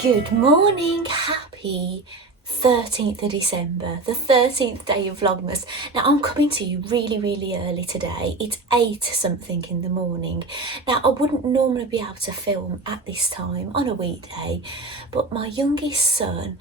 Good morning, happy 13th of December, the 13th day of Vlogmas. Now I'm coming to you really early today. It's 8 something in the morning. Now I wouldn't normally be able to film at this time on a weekday, but my youngest son,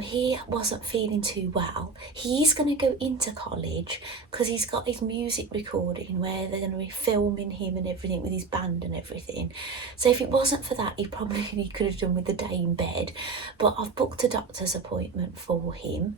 he wasn't feeling too well. He is going to go into college because he's got his music recording where they're going to be filming him and everything with his band and everything. So if it wasn't for that, he probably could have done with the day in bed. But I've booked a doctor's appointment for him,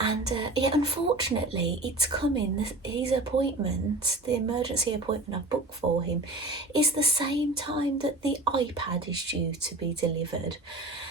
and yeah, unfortunately it's coming. His appointment, the emergency appointment I've booked for him, is the same time that the iPad is due to be delivered.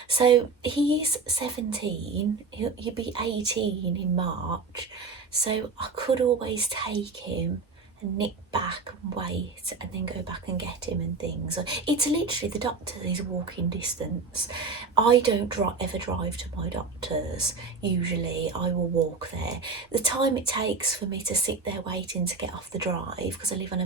So he's 17, he'll be 18 in March, so I could always take him and nip back and wait and then go back and get him and things. It's literally, the doctor is walking distance. I don't ever drive to my doctor's. Usually I will walk there. The time it takes for me to sit there waiting to get off the drive, because I live on a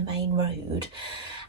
main road,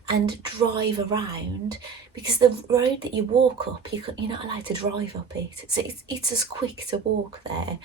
and drive around, because the road that you walk up, you're not allowed to drive up it, so it's as quick to walk there.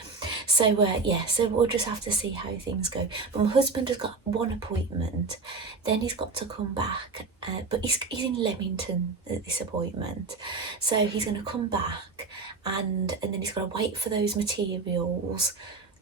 So yeah, so we'll just have to see how things go. But my husband has got one appointment, then he's got to come back, but he's in Leamington at this appointment, so he's going to come back, and then he's got to wait for those materials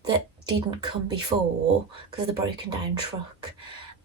that didn't come before because of the broken down truck.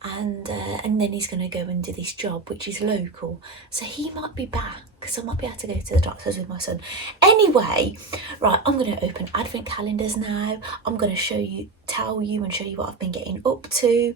And then he's going to go and do this job, which is local. So he might be back, so I might be able to go to the doctor's with my son. Anyway, right, I'm going to open advent calendars now. I'm going to tell you what I've been getting up to,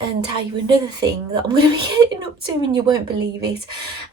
and tell you another thing that I'm going to be getting up to and you won't believe it.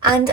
And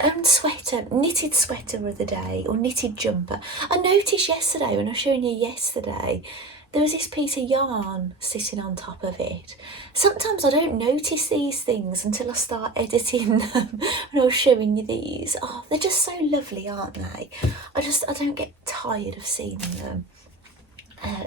knitted sweater of the day, or knitted jumper. I noticed yesterday, when I was showing you yesterday, there was this piece of yarn sitting on top of it. Sometimes I don't notice these things until I start editing them. When I was showing you these, oh, they're just so lovely, aren't they? I don't get tired of seeing them.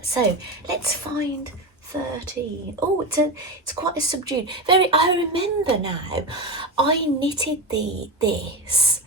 So let's find 13. Oh, it's quite a subdued. I remember now. I knitted this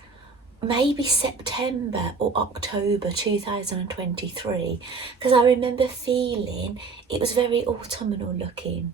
maybe September or October 2023, because I remember feeling it was very autumnal looking.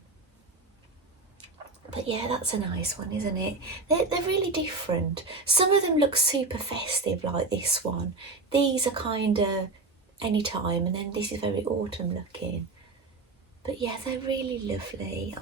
But yeah, that's a nice one, isn't it? They're really different. Some of them look super festive, like this one. These are kind of anytime, and then this is very autumn looking. But yeah, they're really lovely.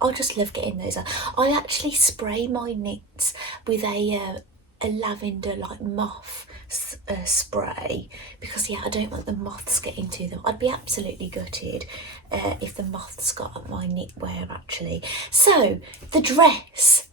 I just love getting those out. I actually spray my knits with a lavender like moth spray, because yeah, I don't want the moths getting to them. I'd be absolutely gutted if the moths got at my knitwear actually. So the dress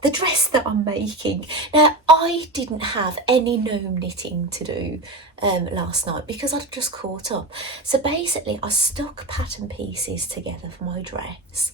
that I'm making now, I didn't have any gnome knitting to do last night because I'd just caught up. So basically I stuck pattern pieces together for my dress,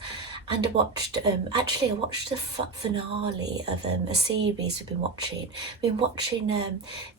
and I watched the finale of a series we've been watching. We've been watching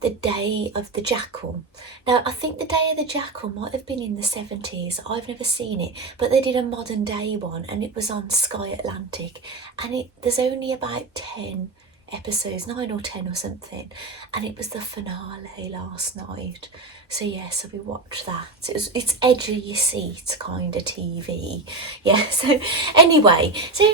The Day of the Jackal. Now I think The Day of the Jackal might have been in the 70s. I've never seen it, but they did a modern day one, and it was on Sky Atlantic, and there's only about 10 episodes, 9 or 10 or something, and it was the finale last night. So yeah, so we watched that. It's edge of your seat kind of TV. Yeah, so anyway, so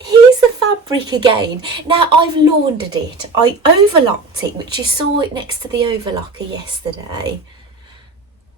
here's the fabric again. Now I've laundered it. I overlocked it, which you saw it next to the overlocker yesterday,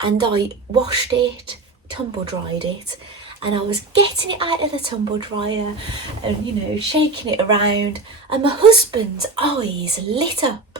and I washed it, tumble dried it, and I was getting it out of the tumble dryer and shaking it around, and my husband's eyes lit up,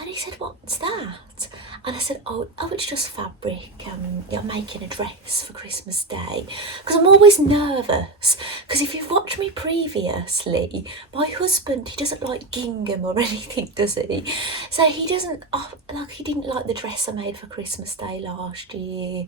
and he said, "What's that?" And I said, oh, it's just fabric. I'm making a dress for Christmas Day. Because I'm always nervous. Because if you've watched me previously, my husband, he doesn't like gingham or anything, does he? So he didn't like the dress I made for Christmas Day last year.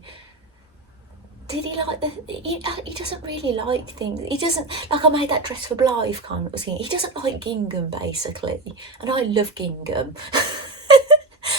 Did he like he doesn't really like things. He doesn't, like I made that dress for BlytheCon, he doesn't like gingham basically. And I love gingham.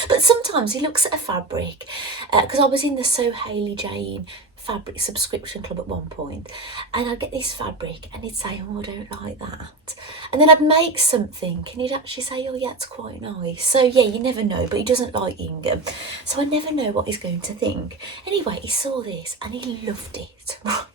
But sometimes he looks at a fabric, because I was in the So Hayley Jane fabric subscription club at one point, and I'd get this fabric and he'd say, "Oh, I don't like that." and then I'd make something and he'd actually say, oh yeah, it's quite nice. So yeah, you never know, but he doesn't like Ingham, so I never know what he's going to think. Anyway, he saw this and he loved it, right?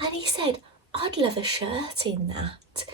And he said, I'd love a shirt in that.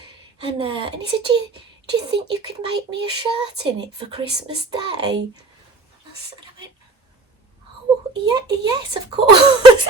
And he said, do you think you could make me a shirt in it for Christmas Day? And I went, oh, yeah, yes, of course.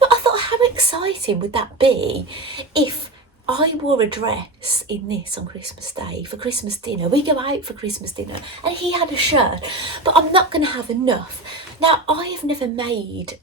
But I thought, how exciting would that be if I wore a dress in this on Christmas Day for Christmas dinner. We go out for Christmas dinner and he had a shirt, but I'm not going to have enough. Now, I have never made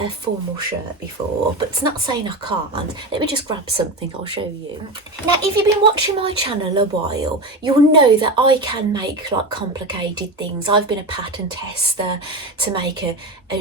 a formal shirt before, but it's not saying I can't. Let me just grab something, I'll show you. Now, if you've been watching my channel a while, you'll know that I can make like complicated things. I've been a pattern tester to make a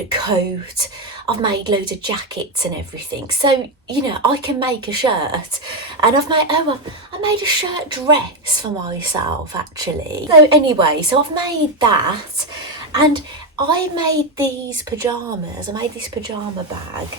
coat. I've made loads of jackets and everything. So, you know, I can make a shirt. And I made a shirt dress for myself actually. So anyway, so I've made that, and I made these pyjamas. I made this pyjama bag.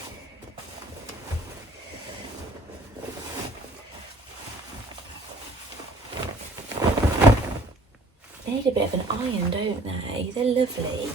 They need a bit of an iron, don't they? They're lovely.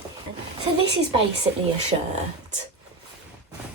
So this is basically a shirt,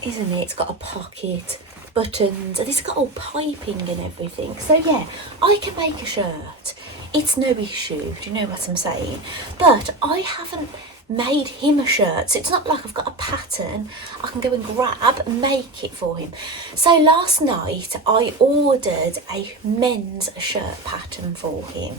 isn't it? It's got a pocket, buttons, and it's got all piping and everything. So yeah, I can make a shirt. It's no issue, do you know what I'm saying? But I haven't made him a shirt, so it's not like I've got a pattern I can go and grab and make it for him. So last night I ordered a men's shirt pattern for him,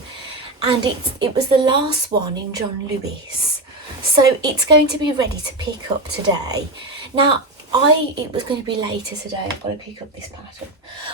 and it was the last one in John Lewis, so it's going to be ready to pick up today. Now it was going to be later today. I've got to pick up this pattern.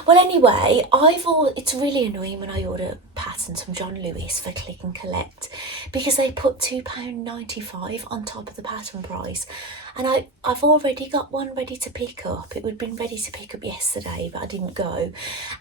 Well, anyway, it's really annoying when I order patterns from John Lewis for click and collect, because they put £2.95 on top of the pattern price, and I've already got one ready to pick up. It would have been ready to pick up yesterday, but I didn't go.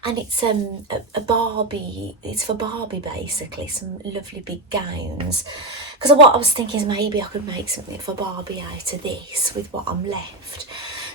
And it's a Barbie. It's for Barbie basically, some lovely big gowns. Because what I was thinking is maybe I could make something for Barbie out of this with what I'm left.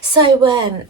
So,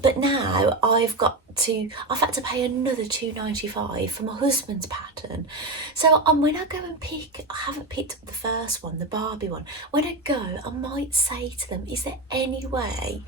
but now I've had to pay another £2.95 for my husband's pattern. So when I go and I haven't picked up the first one, the Barbie one. When I go, I might say to them, is there any way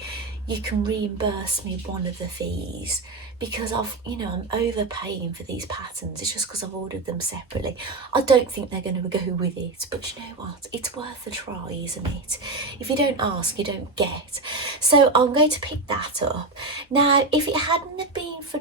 you can reimburse me one of the fees? Because I'm overpaying for these patterns. It's just because I've ordered them separately. I don't think they're going to go with it, but you know what? It's worth a try, isn't it? If you don't ask, you don't get. So I'm going to pick that up. Now, if it hadn't have been for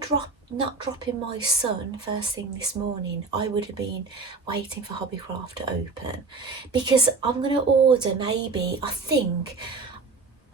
not dropping my son first thing this morning, I would have been waiting for Hobbycraft to open, because I'm going to order maybe, I think,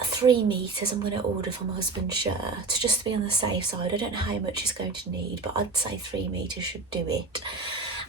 3 meters I'm going to order for my husband's shirt, just to be on the safe side. I don't know how much he's going to need, but I'd say 3 meters should do it.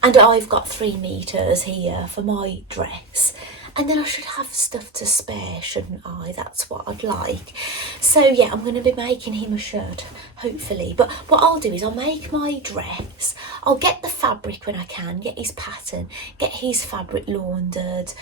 And I've got 3 meters here for my dress, and then I should have stuff to spare, shouldn't I? That's what I'd like. So yeah, I'm going to be making him a shirt, hopefully. But what I'll do is I'll make my dress, I'll get the fabric when I can, get his pattern, get his fabric laundered,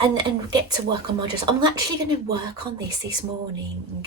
and get to work on my dress. I'm actually going to work on this morning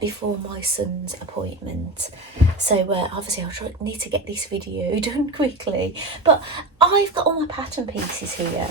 before my son's appointment. So obviously I'll need to get this video done quickly. But I've got all my pattern pieces here.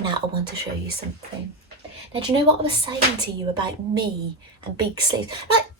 Now I want to show you something. Now, do you know what I was saying to you about me and big sleeves? Like,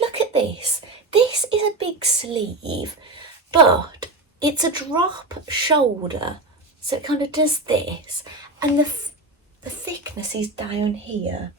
look at this. This is a big sleeve, but it's a drop shoulder. So it kind of does this, and the thickness is down here.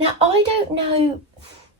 Now, I don't know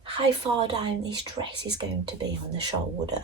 how far down this dress is going to be on the shoulder.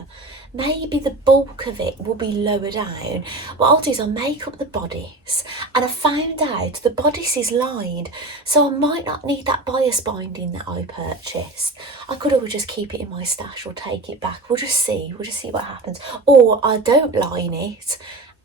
Maybe the bulk of it will be lower down. What I'll do is I'll make up the bodice, and I found out the bodice is lined, so I might not need that bias binding that I purchased. I could always just keep it in my stash or take it back. We'll just see what happens. Or I don't line it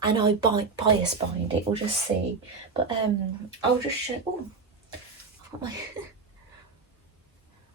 and I bias bind it. We'll just see. But I'll just show. Oh,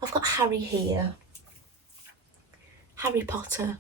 I've got Harry here, Harry Potter,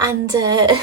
and a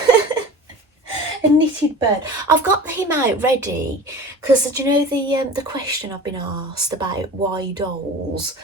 knitted bird. I've got him out ready because, do you know the question I've been asked about why dolls?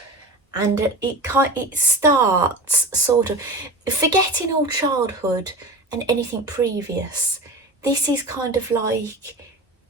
And it starts sort of forgetting all childhood and anything previous. This is kind of like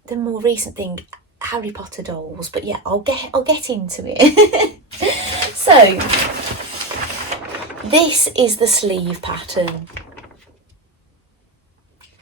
the more recent thing, Harry Potter dolls, but yeah, I'll get into it. So this is the sleeve pattern.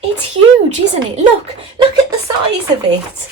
It's huge, isn't it? Look at the size of it.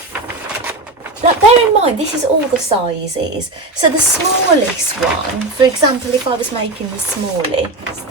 Like, bear in mind, this is all the sizes. So the smallest one, for example, if I was making the smallest,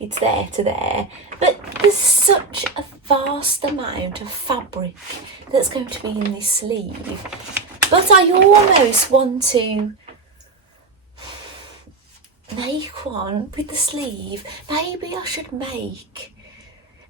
it's there to there. But there's such a vast amount of fabric that's going to be in this sleeve. But I almost want to make one with the sleeve. Maybe I should make...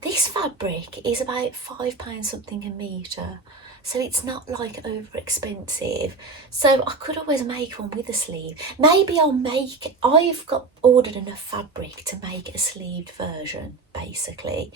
This fabric is about £5 something a metre, so it's not like over expensive. So I could always make one with a sleeve. Maybe I've ordered enough fabric to make a sleeved version, basically.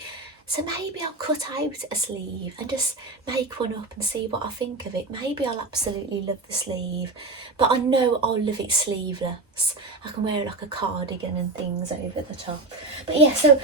So maybe I'll cut out a sleeve and just make one up and see what I think of it. Maybe I'll absolutely love the sleeve, but I know I'll love it sleeveless. I can wear like a cardigan and things over the top. But yeah, so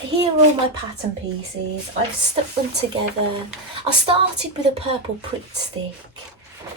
here are all my pattern pieces. I've stuck them together. I started with a purple Pritt stick,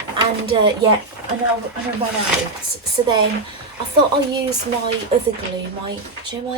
and yeah, and I ran out. So then I thought I'll use my other glue, my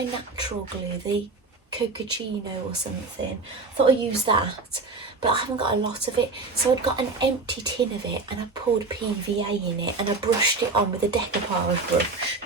natural glue, the Cocacino or something. I thought I'd use that, but I haven't got a lot of it. So I'd got an empty tin of it, and I poured PVA in it, and I brushed it on with a decoupage brush.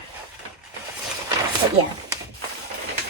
But yeah.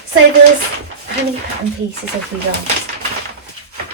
So there's, how many pattern pieces have we got?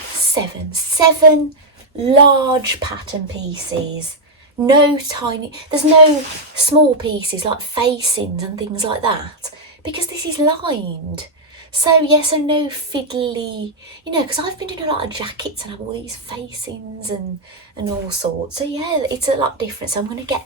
7. 7 large pattern pieces. No tiny, there's no small pieces like facings and things like that, because this is lined. So yes, so no fiddly, because I've been doing a lot of jackets and have all these facings and all sorts. So yeah, it's a lot different. So I'm going to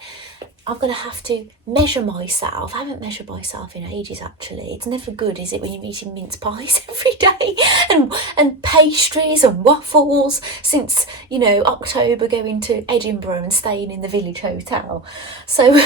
have to measure myself. I haven't measured myself in ages, actually. It's never good, is it, when you're eating mince pies every day and pastries and waffles since, October, going to Edinburgh and staying in the village hotel. So...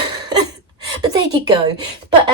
But there you go. But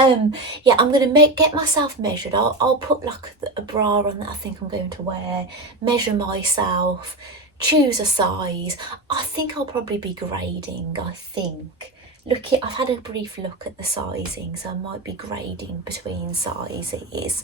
yeah, I'm going to get myself measured. I'll put like a bra on that I think I'm going to wear, measure myself, choose a size. I think I'll probably be grading, I think. I've had a brief look at the sizing, so I might be grading between sizes.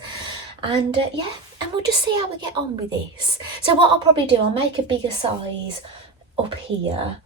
And yeah, and we'll just see how we get on with this. So what I'll probably do, I'll make a bigger size up here,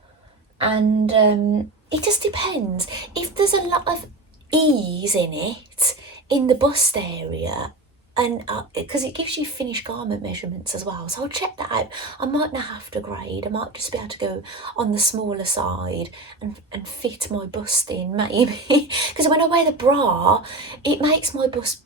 and it just depends. If there's a lot of ease in it, in the bust area, and because it gives you finished garment measurements as well, so I'll check that out. I might not have to grade. I might just be able to go on the smaller side and fit my bust in, maybe. Because when I wear the bra, it makes my bust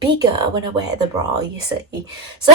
bigger when I wear the bra, you see. So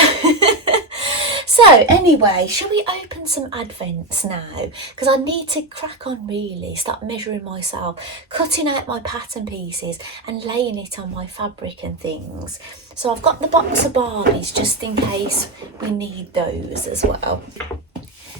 so anyway, shall we open some advents now? Because I need to crack on, really, start measuring myself, cutting out my pattern pieces and laying it on my fabric and things. So I've got the box of Barbies just in case we need those as well.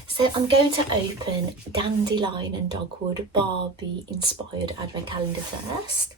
So I'm going to open Dandelion and Dogwood Barbie inspired advent calendar first.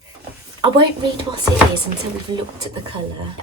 I won't read what it is until we've looked at the colour.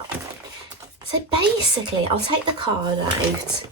So basically, I'll take the card out.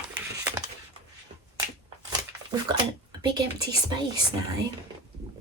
We've got a big empty space now.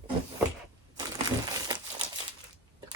Look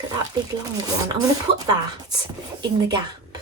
at that big long one. I'm going to put that in the gap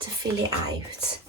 to fill it out.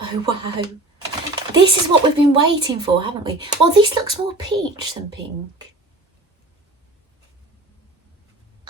Oh wow. This is what we've been waiting for, haven't we? Well, this looks more peach than pink.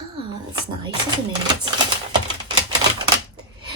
Ah, that's nice, isn't it?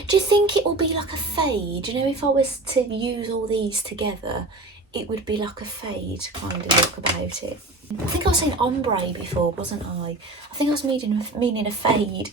Do you think it will be like a fade? If I was to use all these together, it would be like a fade kind of look about it. I think I was saying ombre before, wasn't I? I think I was meaning a fade.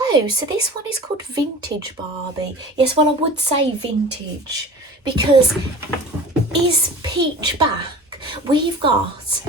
Oh, so this one is called Vintage Barbie. Yes, well, I would say vintage because is peach back? We've got,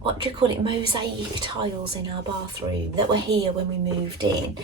what do you call it, mosaic tiles in our bathroom that were here when we moved in.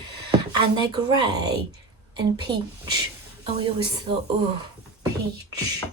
And they're grey and peach. And we always thought, oh, peach.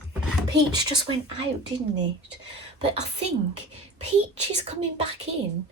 Peach just went out, didn't it? But I think Peach is coming back in.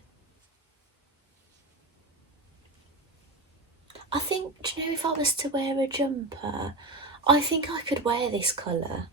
I think, do you know, if I was to wear a jumper, I think I could wear this colour.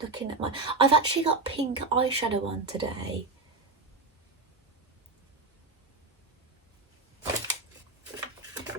Looking at I've actually got pink eyeshadow on today.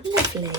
Lovely.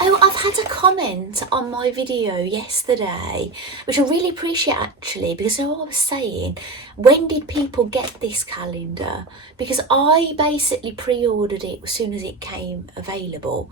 Oh, I've had a comment on my video yesterday, which I really appreciate actually, because I was saying, when did people get this calendar? Because I basically pre-ordered it as soon as it came available.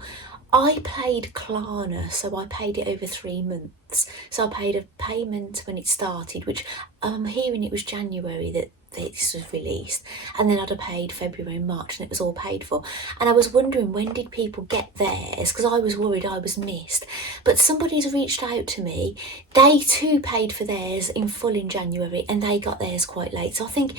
I paid Klarna, so I paid it over 3 months. So I paid a payment when it started, which I'm hearing it was January that this was released, and then I'd have paid February and March, and it was all paid for. And I was wondering, when did people get theirs, because I was worried I was missed. But somebody's reached out to me, they too paid for theirs in full in January, and they got theirs quite late. So I think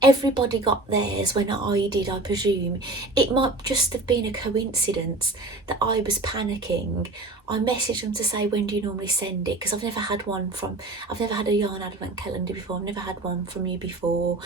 everybody got theirs when I did, I presume. It might just have been a coincidence that I was panicking. I messaged them to say, when do you normally send it? Because I've never had a yarn advent calendar before. I've never had one from you before.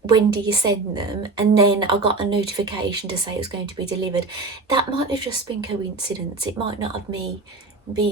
When do you send them? And then I got a notification to say it was going to be delivered. That might have just been coincidence. It might not have be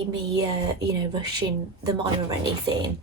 me, you know, rushing them on or anything.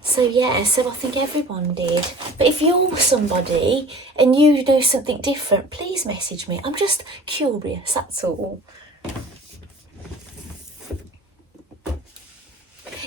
So yeah, so I think everyone did. But if you're somebody and you know something different, please message me. I'm just curious, that's all.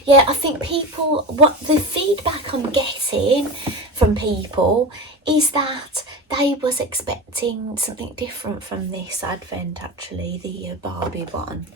Yeah, I think people, what the feedback I'm getting from people is that they was expecting something different from this advent, actually, the Barbie one.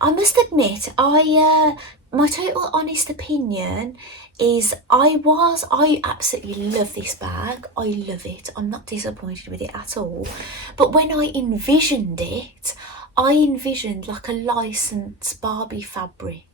I must admit, my total honest opinion is I absolutely love this bag. I love it. I'm not disappointed with it at all. But when I envisioned it, I envisioned like a licensed Barbie fabric.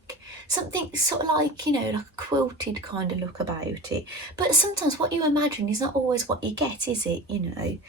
Something sort of like, you know, like a quilted kind of look about it. But sometimes what you imagine is not always what you get, is it, you know?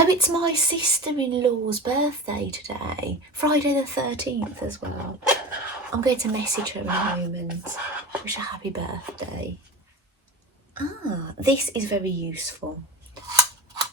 Oh, it's my sister-in-law's birthday today. Friday the 13th as well. I'm going to message her in a moment. Wish her a happy birthday. Ah, this is very useful.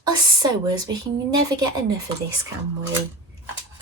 Us sewers, we can never get enough of this, can we?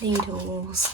Needles.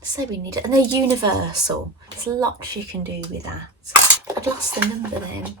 Sewing needle. And they're universal. There's lots you can do with that. I'd lost the number then.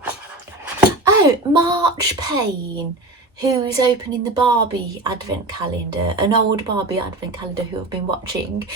Oh, March Payne, who is opening the Barbie advent calendar, an old Barbie advent calendar who I've been watching.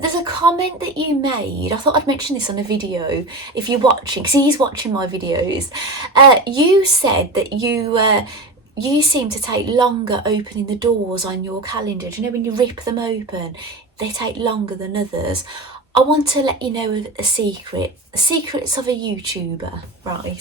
There's a comment that you made. I thought I'd mention this on a video if you're watching, because he's watching my videos. You said that you seem to take longer opening the doors on your calendar. Do you know when you rip them open, they take longer than others? I want to let you know a secret. The secrets of a YouTuber, right?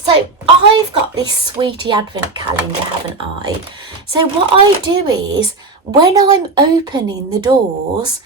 So I've got this sweetie advent calendar, haven't I? So what I do is, when I'm opening the doors,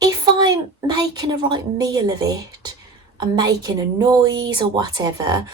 if I'm making a right meal of it, I'm making a noise or whatever,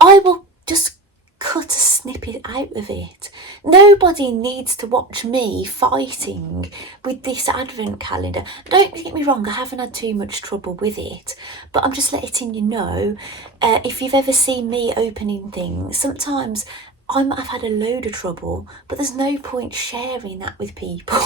I will just cut a snippet out of it. Nobody needs to watch me fighting with this advent calendar. Don't get me wrong, I haven't had too much trouble with it, but I'm just letting you know, if you've ever seen me opening things, sometimes I might have had a load of trouble, but there's no point sharing that with people,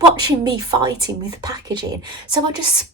watching me fighting with packaging. So I just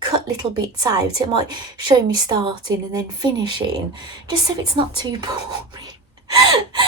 cut little bits out. It might show me starting and then finishing, just so it's not too boring.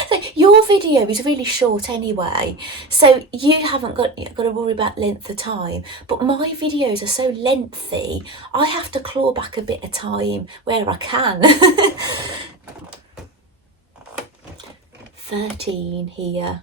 So your video is really short anyway, so you haven't got to worry about length of time, but my videos are so lengthy, I have to claw back a bit of time where I can. 13 here.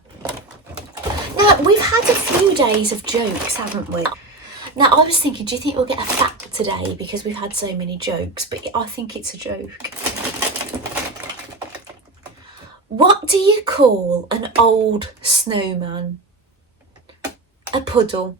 Now, we've had a few days of jokes, haven't we? Now, I was thinking, do you think we'll get a fact today because we've had so many jokes? But I think it's a joke. What do you call an old snowman? A puddle.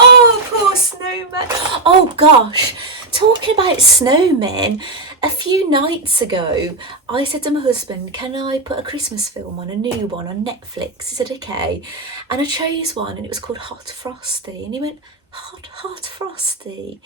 Oh, poor snowman. Oh, gosh. talking about snowmen, a few nights ago, I said to my husband, can I put a Christmas film on, a new one on Netflix? He said, okay. And I chose one and it was called Hot Frosty. And he went, Hot Frosty.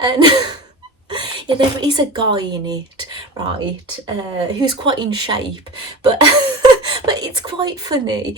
And yeah, there is a guy in it, right, who's quite in shape, but but it's quite funny.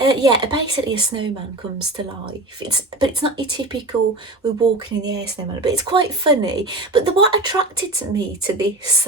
Yeah, basically a snowman comes to life. But it's not your typical we're walking in the air snowman, but it's quite funny. But what attracted me to this,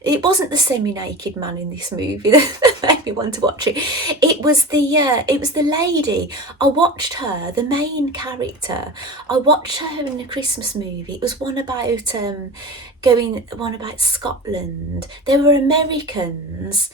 it wasn't the semi-naked man in this movie that made me want to watch it. It was the lady. I watched her, the main character. I watched her in a Christmas movie. It was one about one about Scotland. They were Americans.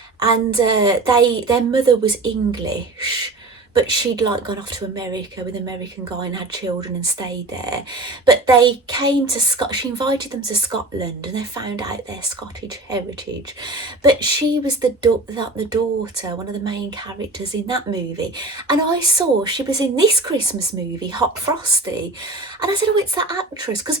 And their mother was English, but she'd like gone off to America with an American guy and had children and stayed there. But they came to she invited them to Scotland and they found out their Scottish heritage. But she was the daughter, one of the main characters in that movie. And I saw she was in this Christmas movie, Hot Frosty. And I said, oh, it's that actress. Because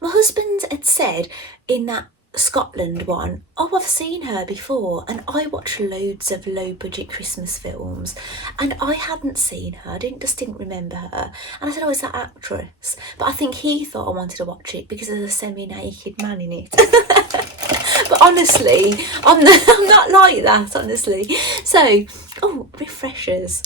my husband had said in that Scotland one, oh, I've seen her before, and I watch loads of low budget Christmas films and I hadn't seen her. I didn't remember her, and I said, oh, it's that actress. But I think he thought I wanted to watch it because there's a semi-naked man in it. But honestly, I'm not like that, honestly. So, oh, refreshers.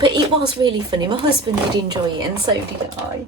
But it was really funny. My husband did enjoy it and so did I.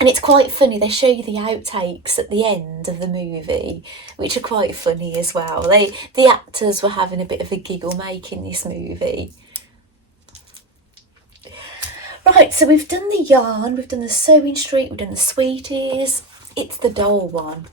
And it's quite funny, they show you the outtakes at the end of the movie, which are quite funny as well. The actors were having a bit of a giggle making this movie. Right, so we've done the yarn, we've done the sewing street, we've done the sweeties. It's the doll one.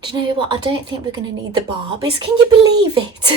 Do you know what? I don't think we're going to need the Barbies. Can you believe it?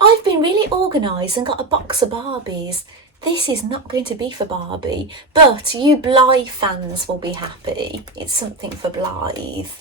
I've been really organised and got a box of Barbies. This is not going to be for Barbie, but you Blythe fans will be happy. It's something for Blythe.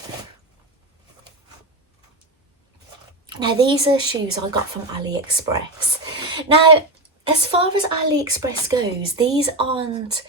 Now, these are shoes I got from AliExpress. Now, as far as AliExpress goes, these aren't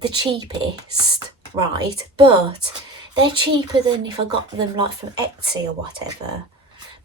the cheapest, right? But they're cheaper than if I got them like from Etsy or whatever.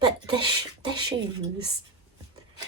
But they're shoes.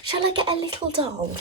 Shall I get a little doll?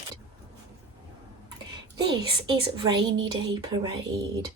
This is Rainy Day Parade.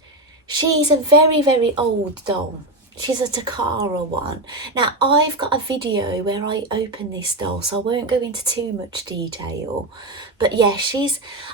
She's a very, very old doll. She's a Takara one. Now, I've got a video where I open this doll, so I won't go into too much detail. But yeah,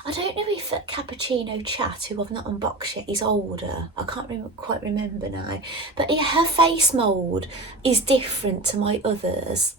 I don't know if Cappuccino Chat, who I've not unboxed yet, is older. I can't quite remember now. But yeah, her face mould is different to my others.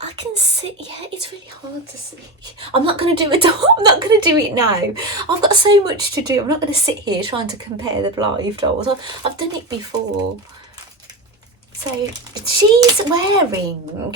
I can see, yeah, it's really hard to see. I'm not going to do it. I'm not going to do it now. I've got so much to do. I'm not going to sit here trying to compare the Blythe dolls. I've done it before. So she's wearing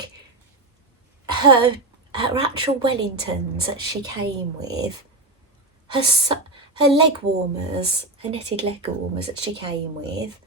her actual Wellingtons that she came with. Her leg warmers, her netted leg warmers that she came with.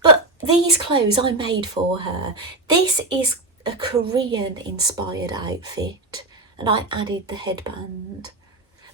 But these clothes I made for her. This is a Korean inspired outfit and I added the headband,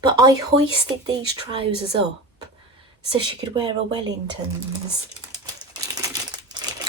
but I hoisted these trousers up so she could wear her Wellingtons.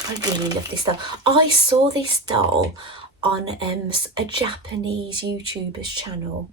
I really love this doll. I saw this doll on a Japanese YouTuber's channel,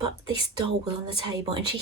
but this doll was on the table and she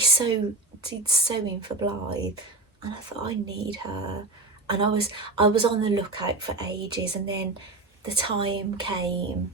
did sewing for Blythe, and I thought I need her, and I was on the lookout for ages, and then the time came.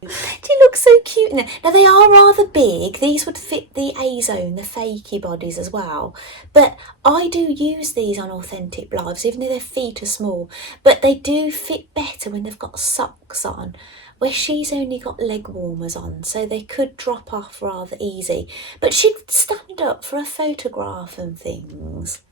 She looks so cute in there. Now, they are rather big. These would fit the A-Zone, the fakey bodies as well. But I do use these on authentic Blythes, even though their feet are small. But they do fit better when they've got socks on, where she's only got leg warmers on, so they could drop off rather easy. But she'd stand up for a photograph and things.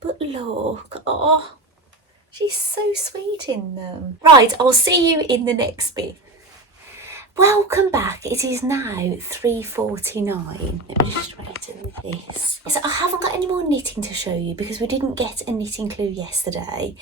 But look, oh, she's so sweet in them. Right, I'll see you in the next bit. Welcome back. It is now 3:49. Let me just write in this. So I haven't got any more knitting to show you because we didn't get a knitting clue yesterday.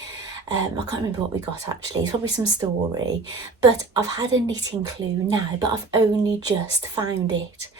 I can't remember what we got actually. It's probably some story. But I've had a knitting clue now, but I've only just found it.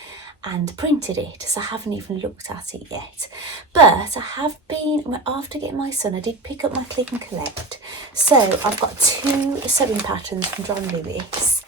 and printed it, so I haven't even looked at it yet. But I have been, after getting my son, I did pick up my click and collect. So I've got 2 sewing patterns from John Lewis.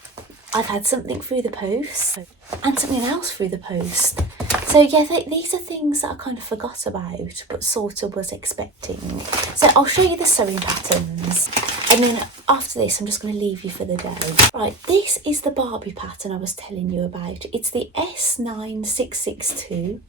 I've had something through the post and something else through the post. So yeah, these are things that I kind of forgot about but sort of was expecting. So I'll show you the sewing patterns, and then after this I'm just going to leave you for the day. Right, this is the Barbie pattern I was telling you about. It's the S9662.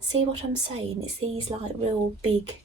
See what I'm saying? It's these like real big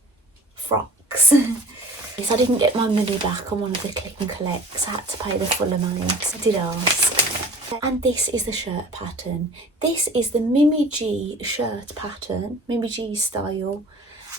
frocks. I didn't get my money back on one of the click and collects. I had to pay the full amount. I did ask. And this is the shirt pattern. This is the Mimi G shirt pattern, Mimi G style,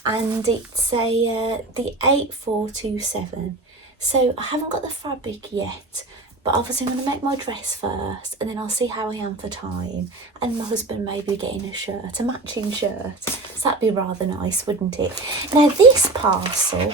and it's the 8427. So I haven't got the fabric yet, but obviously I'm going to make my dress first, and then I'll see how I am for time. And my husband may be getting a shirt, a matching shirt. So that'd be rather nice, wouldn't it? Now this parcel.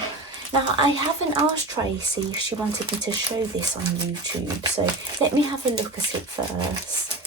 Now, I haven't asked Tracy if she wanted me to show this on YouTube, so let me have a look at it first.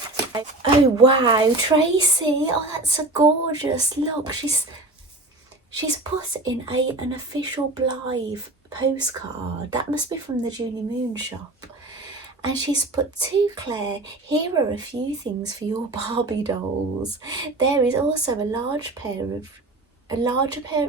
Oh, wow, Tracy! Oh, that's a gorgeous look. She's put in an official Blythe postcard. That must be from the Junie Moon shop. And she's put to Claire, here are a few things for your Barbie dolls. There is also a larger pair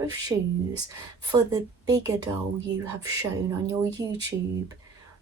of shoes for the bigger doll you have shown on your YouTube.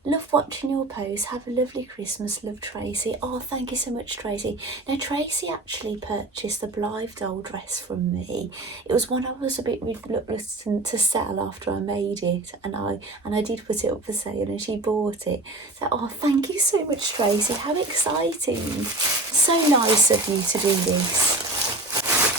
Love watching your posts. Have a lovely Christmas. Love, Tracy. Oh, thank you so much, Tracy. Now, Tracy actually purchased the Blythe doll dress from me. It was one I was a bit reluctant to sell after I made it, and I did put it up for sale, and she bought it. So, oh, thank you so much, Tracy. How exciting. So nice of you to do this.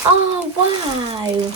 Oh, wow.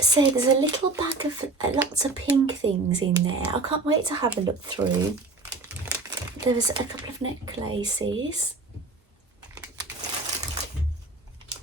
So there's a little bag of lots of pink things in there. I can't wait to have a look through. There was a couple of necklaces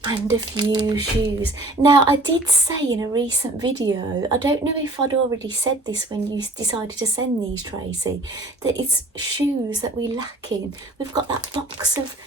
and a few shoes. Now, I did say in a recent video, I don't know if I'd already said this when you decided to send these, Tracy, that it's shoes that we lack in. We've got that box of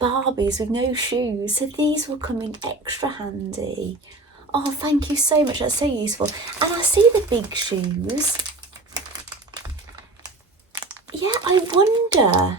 Barbies with no shoes, so these will come in extra handy. Oh, thank you so much, that's so useful. And I see the big shoes. Yeah, I wonder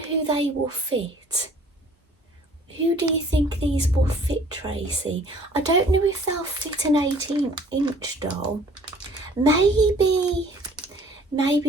who they will fit. Who do you think these will fit, Tracy? I don't know if they'll fit an 18-inch doll. Maybe my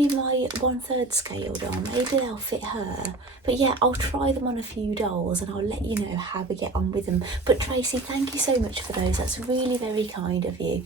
1/3 scale doll, maybe they'll fit her. But yeah, I'll try them on a few dolls and I'll let you know how we get on with them. But Tracy, thank you so much for those. That's really very kind of you.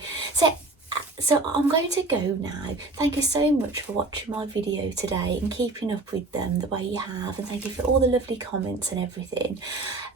So I'm going to go now. Thank you so much for watching my video today and keeping up with them the way you have, and thank you for all the lovely comments and everything.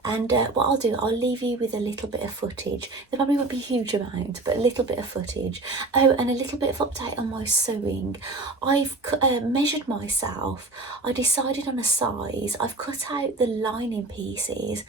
And what I'll do, I'll leave you with a little bit of footage. There probably won't be a huge amount, but a little bit of footage. Oh, and a little bit of update on my sewing. I've measured myself. I decided on a size. I've cut out the lining pieces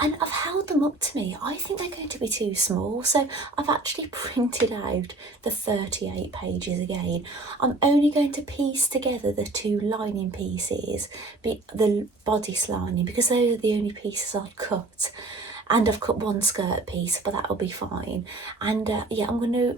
and I've held them up to me. I think they're going to be too small, so I've actually printed out the 38 pages again. I'm only going to piece together the 2 lining pieces, the bodice lining, because those are the only pieces I've cut. And I've cut 1 skirt piece, but that'll be fine. And yeah, I'm gonna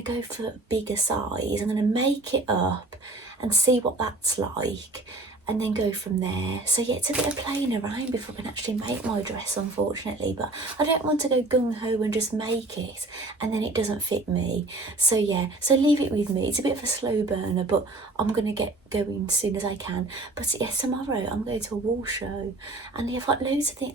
go for a bigger size. I'm gonna make it up and see what that's like, and then go from there. So yeah, it's a bit of playing around before I can actually make my dress, unfortunately, but I don't want to go gung-ho and just make it and then it doesn't fit me. So yeah, so leave it with me. It's a bit of a slow burner, but I'm gonna get going as soon as I can. But yeah, tomorrow I'm going to a wall show, and yeah, I've got loads of things.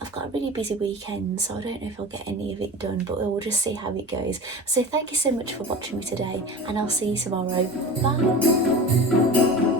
I've got a really busy weekend, so I don't know if I'll get any of it done, but we'll just see how it goes. So thank you so much for watching me today, and I'll see you tomorrow. Bye.